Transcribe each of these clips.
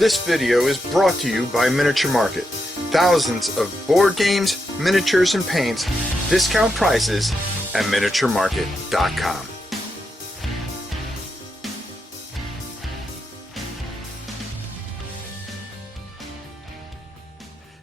This video is brought to you by Miniature Market. Thousands of board games, miniatures, and paints, discount prices at miniaturemarket.com.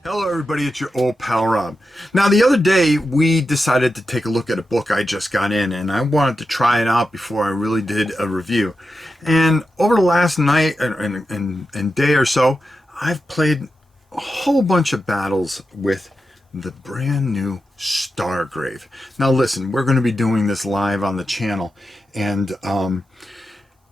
Hello everybody, it's your old pal Rob. Now the other day we decided to take a look at a book I just got in, and I wanted to try it out before I really did a review. And over the last night and day or so, I've played a whole bunch of battles with the brand new Stargrave. Now listen, we're going to be doing this live on the channel and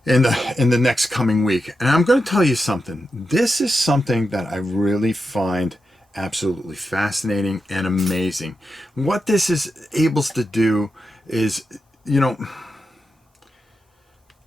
in the next coming week. And I'm going to tell you something. This is something that I really find absolutely fascinating and amazing. What this is able to do is, you know,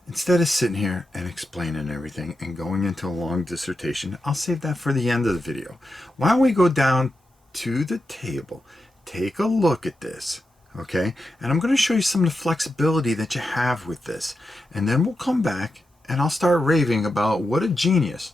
instead of sitting here and explaining everything and going into a long dissertation, I'll save that for the end of the video. Why don't we go down to the table, take a look at this, okay? And I'm going to show you some of the flexibility that you have with this. And then we'll come back and I'll start raving about what a genius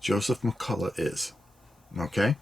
Joseph McCullough is, okay?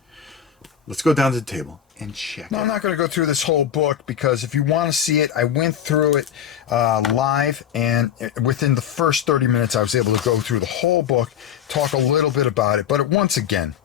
Let's go down to the table and check it out. I'm not going to go through this whole book because if you want to see it, I went through it live, and within the first 30 minutes I was able to go through the whole book, talk a little bit about it. But once again,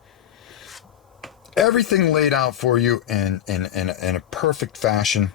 everything laid out for you in a perfect fashion.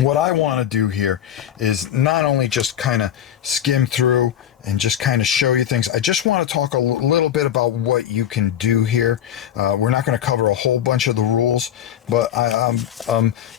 What I want to do here is not only just kind of skim through and just kind of show you things. I just want to talk a little bit about what you can do here. We're not going to cover a whole bunch of the rules, but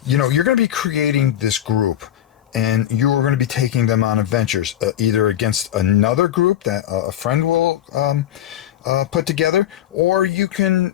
you know, you're going to be creating this group, and you are going to be taking them on adventures, either against another group that a friend will put together, or you can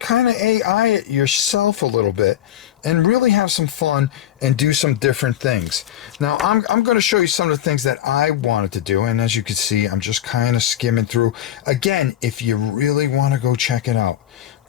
kind of AI it yourself a little bit and really have some fun and do some different things. Now I'm going to show you some of the things that I wanted to do, and as you can see, I'm just kind of skimming through. Again, if you really want to go check it out,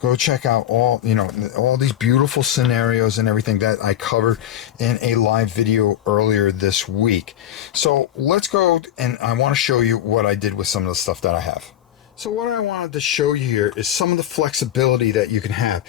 go check out all, you know, all these beautiful scenarios and everything that I covered in a live video earlier this week. So let's go, and I want to show you what I did with some of the stuff that I have. So what I wanted to show you here is some of the flexibility that you can have.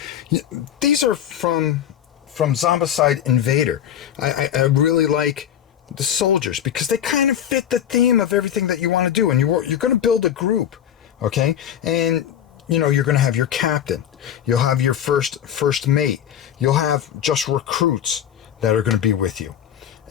These are from Zombicide Invader. I really like the soldiers because they kind of fit the theme of everything that you want to do, and you're going to build a group, okay? And you know, you're going to have your captain, you'll have your first mate, you'll have just recruits that are going to be with you.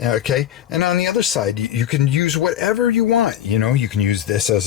Okay, and on the other side, you can use whatever you want. You know, you can use this as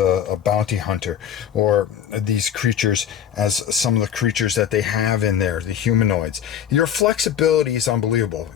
a bounty hunter, or these creatures as some of the creatures that they have in there, the humanoids. Your flexibility is unbelievable.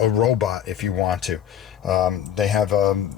A robot, if you want to. They have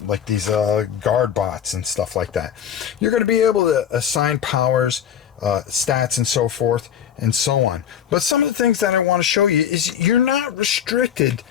like these guard bots and stuff like that. You're going to be able to assign powers, stats, and so forth and so on. But some of the things that I want to show you is you're not restricted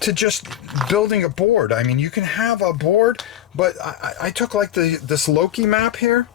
to just building a board. I mean, you can have a board, but I took like this Loki map here,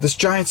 this giant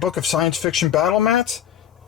book of science fiction battle mats,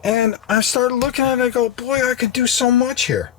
and I started looking at it and I go, boy, I could do so much here.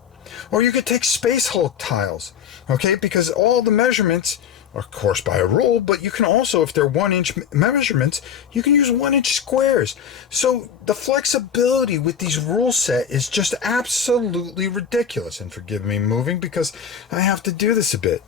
Or you could take Space Hulk tiles, okay, because all the measurements, of course by a rule, but you can also, if they're 1-inch measurements, you can use 1-inch squares. So the flexibility with these rule set is just absolutely ridiculous. And forgive me moving because I have to do this a bit.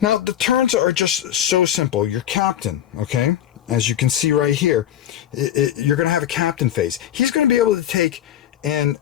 Now the turns are just so simple. Your captain, okay, as you can see right here, you're going to have a captain phase. He's going to be able to take and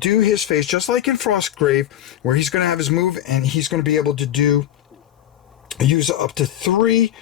do his phase just like in Frostgrave, where he's going to have his move, and he's going to be able to use up to 3,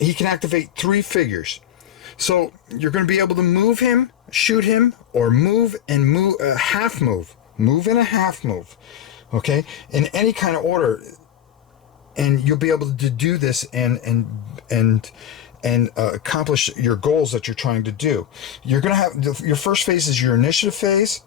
he can activate 3 figures. So you're going to be able to move him, shoot him, or move and move a half move, move and a half move, okay, in any kind of order, and you'll be able to do this and accomplish your goals that you're trying to do. You're going to have your first phase is your initiative phase.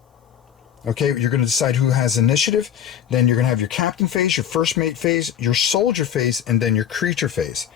Okay, you're going to decide who has initiative. Then you're going to have your captain phase, your first mate phase, your soldier phase, and then your creature phase.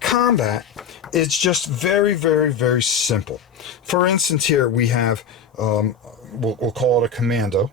Combat is just very, very, very simple. For instance, here we have, we'll call it a commando,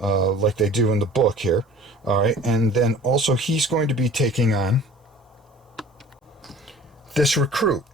like they do in the book here. All right, and then also he's going to be taking on this recruit.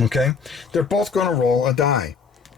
Okay, they're both going to roll a die.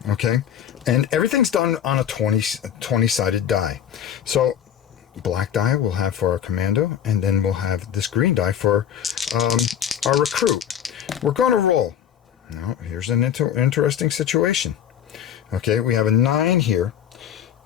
Okay, and everything's done on a 20-sided die. So black die we'll have for our commando, and then we'll have this green die for our recruit. We're going to roll. Now, here's an interesting situation. Okay, we have a 9 here.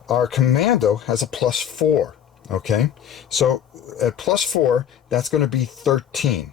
Our commando has a +4. Okay, so at +4, that's going to be 13.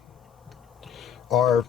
Our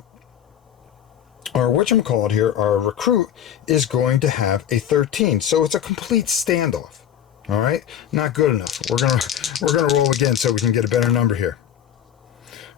whatchamacallit here, our recruit, is going to have a 13. So it's a complete standoff. All right, not good enough. We're gonna roll again so we can get a better number here.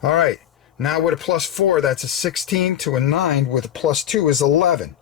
All right, now with a +4, that's a 16 to a 9. With a +2 is 11.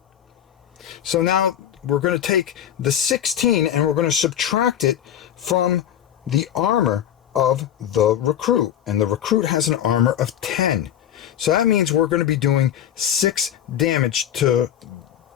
So now we're going to take the 16 and we're going to subtract it from the armor of the recruit, and the recruit has an armor of 10. So that means we're going to be doing 6 damage to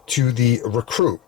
the recruit,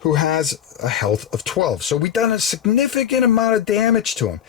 who has a health of 12. So we've done a significant amount of damage to him.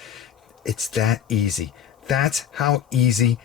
It's that easy. That's how easy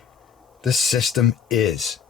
the system is.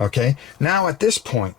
Okay, now at this point,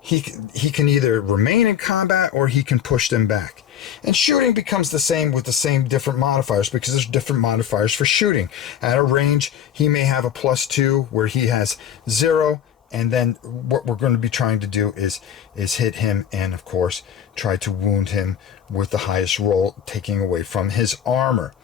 he can either remain in combat or he can push them back. And shooting becomes the same with the same different modifiers, because there's different modifiers for shooting. At a range, he may have a +2 where he has 0, and then what we're going to be trying to do is hit him and, of course, try to wound him with the highest roll, taking away from his armor.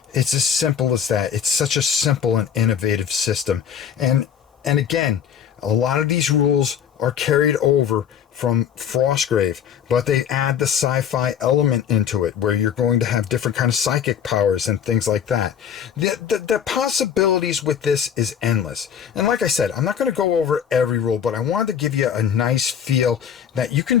It's as simple as that. It's such a simple and innovative system. And again, a lot of these rules are carried over from Frostgrave, but they add the sci-fi element into it, where you're going to have different kind of psychic powers and things like that. The possibilities with this is endless. And like I said, I'm not going to go over every rule, but I wanted to give you a nice feel that you can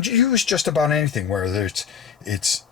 use just about anything, whether it's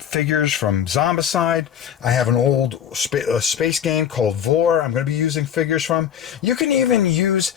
figures from Zombicide. I have an old space game called Vor I'm going to be using figures from. You can even use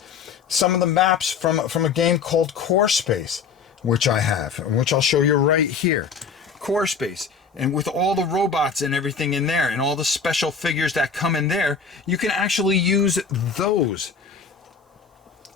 some of the maps from a game called Core Space, which I have, which I'll show you right here. Core Space. And with all the robots and everything in there, and all the special figures that come in there, you can actually use those.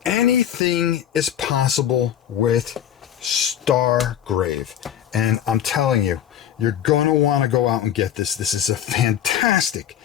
Anything is possible with Stargrave. And I'm telling you, you're going to want to go out and get this. This is a fantastic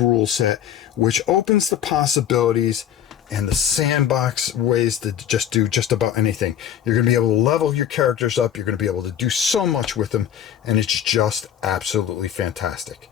rule set, which opens the possibilities and the sandbox ways to just do just about anything. You're going to be able to level your characters up. You're going to be able to do so much with them, and it's just absolutely fantastic.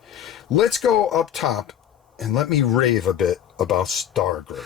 Let's go up top and let me rave a bit about Stargrave.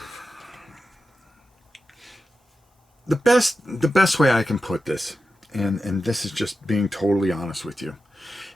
The best way I can put this, and this is just being totally honest with you,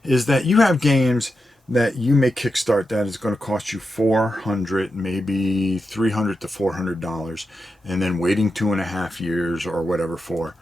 is that you have games that you may kickstart that is going to cost you $400, maybe $300 to $400, and then waiting 2.5 years or whatever for.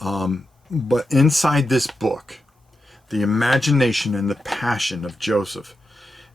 But inside this book, the imagination and the passion of Joseph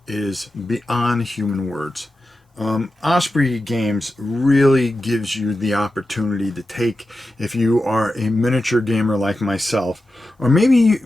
is beyond human words. Osprey Games really gives you the opportunity to take, if you are a miniature gamer like myself, or maybe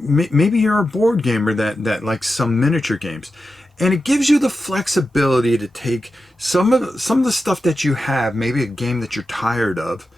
you're a board gamer that likes some miniature games, and it gives you the flexibility to take some of the stuff that you have, maybe a game that you're tired of,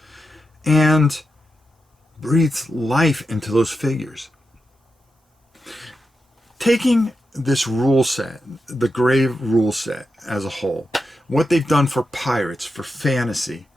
and breathes life into those figures. Taking this rule set, the Grave rule set as a whole, what they've done for pirates, for fantasy,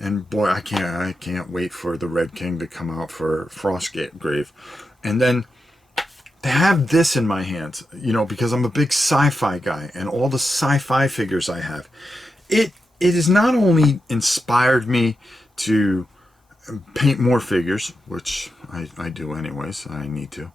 and boy, I can't wait for the Red King to come out for Frostgrave, and then to have this in my hands, because I'm a big sci-fi guy, and all the sci-fi figures I have, it has not only inspired me to paint more figures, which I do anyways, I need to,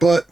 but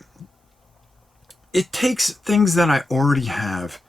it takes things that I already have,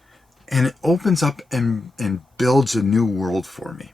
and it opens up and builds a new world for me.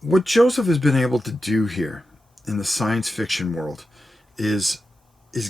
What Joseph has been able to do here in the science fiction world is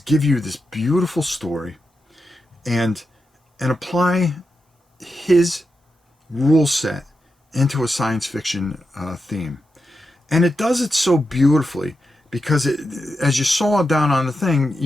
give you this beautiful story and apply his rule set into a science fiction theme. And it does it so beautifully because, as you saw down on the thing,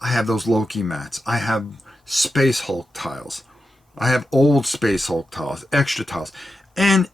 I have those Loki mats. I have Space Hulk tiles. I have old Space Hulk tiles, extra tiles. And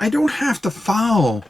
I don't have to follow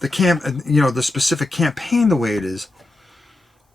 the specific campaign the way it is.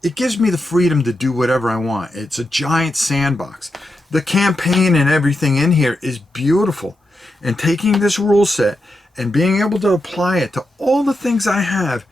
It gives me the freedom to do whatever I want. It's a giant sandbox. The campaign and everything in here is beautiful. And taking this rule set and being able to apply it to all the things I have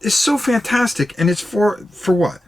is so fantastic. And it's for what?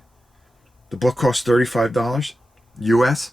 The book costs $35 US.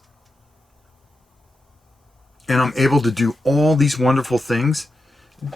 And I'm able to do all these wonderful things.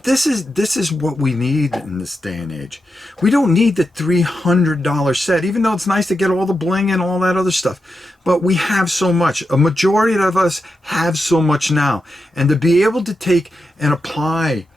This is what we need in this day and age. We don't need the $300 set, even though it's nice to get all the bling and all that other stuff. But we have so much. A majority of us have so much now. And to be able to take and apply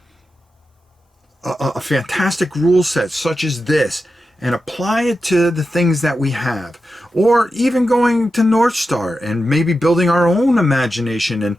a fantastic rule set such as this and apply it to the things that we have, or even going to North Star and maybe building our own imagination and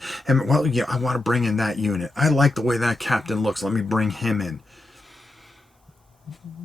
well, yeah, I want to bring in that unit. I like the way that captain looks. Let me bring him in.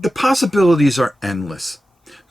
The possibilities are endless.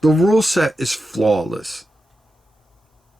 The rule set is flawless.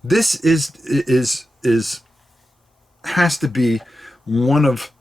This has to be one of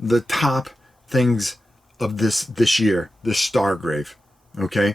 the top things of this year, this Stargrave. Okay,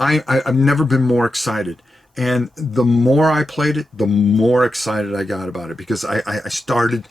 I've never been more excited, and the more I played it, the more excited I got about it, because I started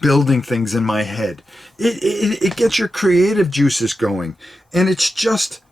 building things in my head. It gets your creative juices going, and it's just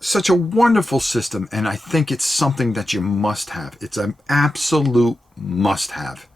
such a wonderful system, and I think it's something that you must have. It's an absolute must have.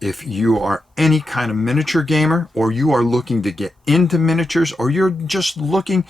If you are any kind of miniature gamer, or you are looking to get into miniatures, or you're just looking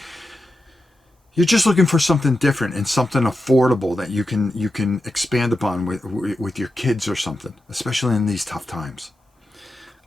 for something different and something affordable that you can expand upon with your kids or something, especially in these tough times.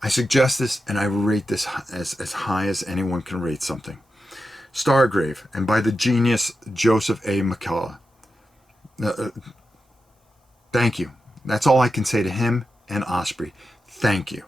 I suggest this, and I rate this as high as anyone can rate something. Stargrave, and by the genius Joseph McCullough. Thank you. That's all I can say to him and Osprey. Thank you.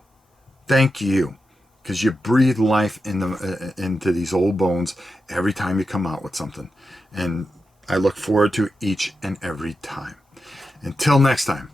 Thank you. Because you breathe life into these old bones every time you come out with something. And I look forward to each and every time. Until next time,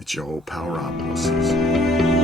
it's your old pal Rob. We'll see you soon.